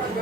Good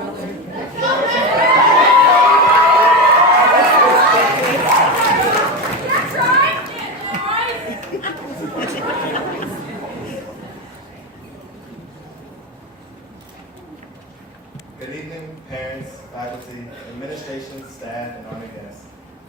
evening, parents, faculty, administration, staff, and honored guests.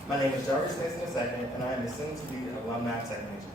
My name is Jarice II, and I am a soon-to-be alumni tech major.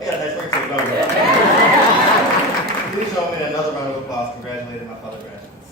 Hey, nice work too, don't you? Please join me in another round of applause congratulating my fellow graduates.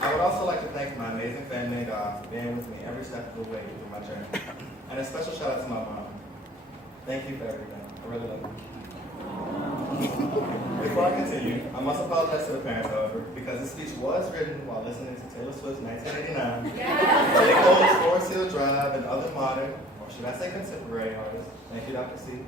I would also like to thank my amazing family and God for being with me every step of the way through my journey. And a special shout out to my mom. Thank you for everything. I really love you. Before I continue, I must apologize to the parents, however, because this speech was written while listening to Taylor Swift's 1989, J. Cole's Forest Hill Drive, and other modern, or should I say contemporary artists. Thank you, Dr. C.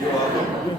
You're welcome.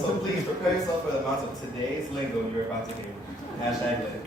So please prepare yourself for the amount of today's lingo you're about to hear. Hashtag lit.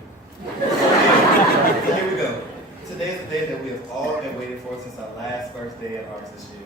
So here we go. Today is the day that we have all been waiting for since our last first day at arts this year.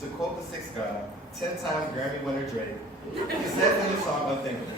To quote the sixth god, 10-time Grammy winner Drake, he said in his song Unthinkable,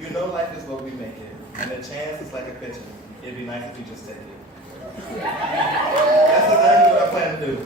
"You know life is what we make it, and the chance is like a picture. It'd be nice if you just take it." That's exactly what I plan to do.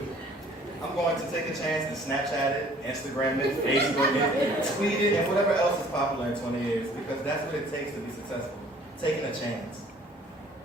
I'm going to take a chance and Snapchat it, Instagram it, Facebook it, tweet it, and whatever else is popular in 20 years, because that's what it takes to be successful, taking a chance.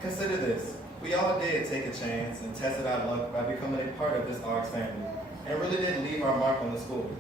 Consider this. We all did take a chance and tested our luck by becoming a part of this arts family, and really did leave our mark on the school.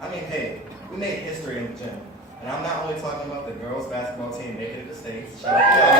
I mean, hey, we made history in the gym. And I'm not only talking about the girls' basketball team making it to states. Shout out to y'all.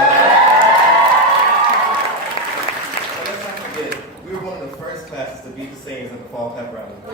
But let's not forget, we were one of the first classes to beat the Saints at the fall pep rally. I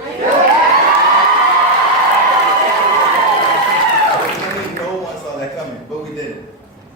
mean, no one saw that coming, but we did it.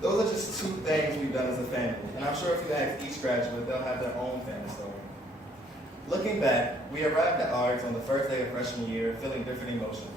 Those are just two things we've done as a family. And I'm sure if you ask each graduate, they'll have their own family story. Looking back, we arrived at arts on the first day of freshman year feeling different emotions.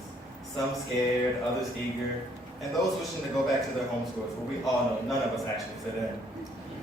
Some scared, others eager, and those wishing to go back to their home schools where we all know none of us actually fit in.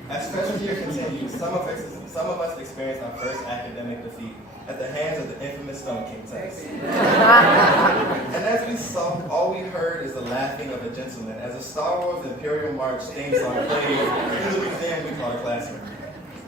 As freshman year continued, some of us experienced our first academic defeat at the hands of the infamous Stone King test. And as we saw, all we heard is the laughing of a gentleman as a Star Wars Imperial March theme song played through the museum we call a classroom.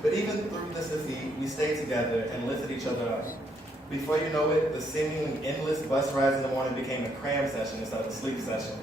But even through this defeat, we stayed together and lifted each other up. Before you know it, the seemingly endless bus rides in the morning became a cram session instead of a sleep session.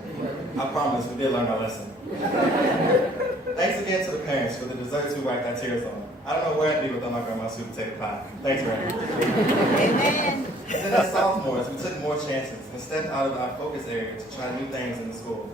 I promise, we did learn our lesson. Thanks again to the parents for the desserts we wiped our tears on. I don't know where I'd be without my grandma's sweet potato pie. Thanks, Grandma. Amen. And then as sophomores, we took more chances and stepped out of our focus area to try new things in the school.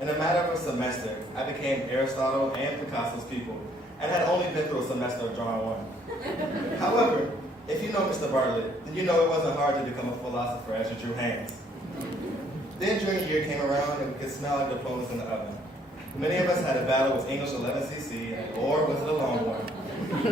In a matter of a semester, I became Aristotle and Picasso's pupil, and had only been through a semester of drawing one. However, if you know Mr. Bartlett, then you know it wasn't hard to become a philosopher as you drew hands. Then junior year came around and we could smell our diplomas in the oven. Many of us had a battle with English 11cc, or was it a long one?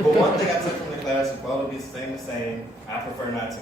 But one thing I took from the class was Bartleby's famous saying, "I prefer not to."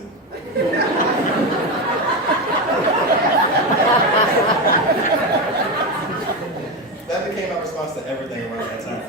That became my response to everything around that time.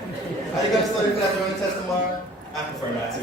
Are you going to study for that during the test tomorrow? I prefer not to.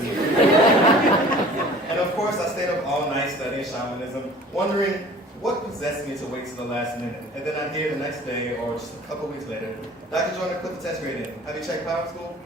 And of course, I stayed up all night studying shamanism, wondering what possessed me to wait till the last minute. And then I'd hear the next day, or just a couple weeks later, "Dr. Jordan, put the test grade in. Have you checked Power School?"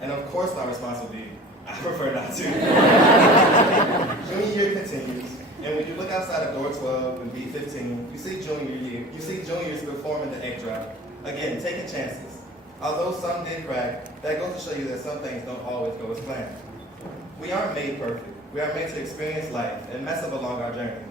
And of course, my response would be, "I prefer not to." Junior year continues, and when you look outside of door 12 and B15, you see juniors performing the egg drop. Again, taking chances. Although some did crack, that goes to show you that some things don't always go as planned. We aren't made perfect. We are made to experience life and mess up along our journey.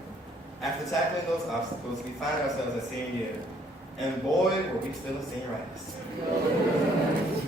After tackling those obstacles, we find ourselves at senior year. And boy, were we still a senioritis.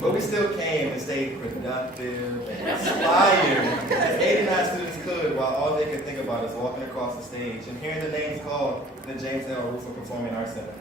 But we still came and stayed productive and inspired, as 89 students could, while all they could think about is walking across the stage and hearing the names called in the James L. Rufer Performing Arts Center.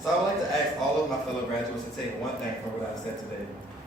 So I would like to ask all of my fellow graduates to take one thing from what I've said today.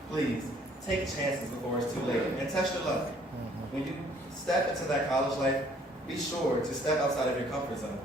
Please, take chances before it's too late and test your luck. When you step into that college life, be sure to step outside of your comfort zone.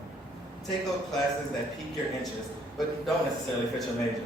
Take those classes that pique your interest, but don't necessarily fit your major.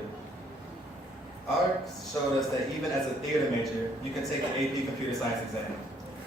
Art showed us that even as a theater major, you can take an AP Computer Science exam.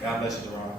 God bless you, Jerome.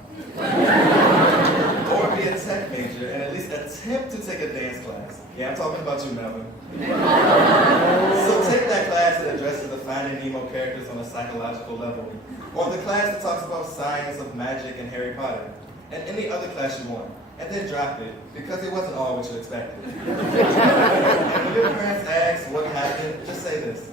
Or be a tech major and at least attempt picked to take a dance class. Yeah, I'm talking about you, Melvin. So take that class that addresses the Finding Nemo characters on a psychological level, or the class that talks about science of magic and Harry Potter, and any other class you want, and then drop it, because it wasn't all what you expected. And when your parents ask what happened, just say this: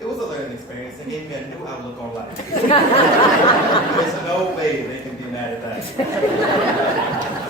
it was a learning experience and gave me a new outlook on life. There's no way they can be mad at that.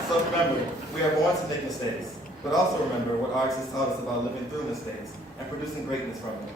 So remember, we are born to make mistakes, but also remember what arts has taught us about living through mistakes and producing greatness from them.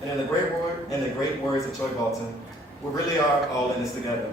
And in the great words of Troy Bolton, we really are all in this together.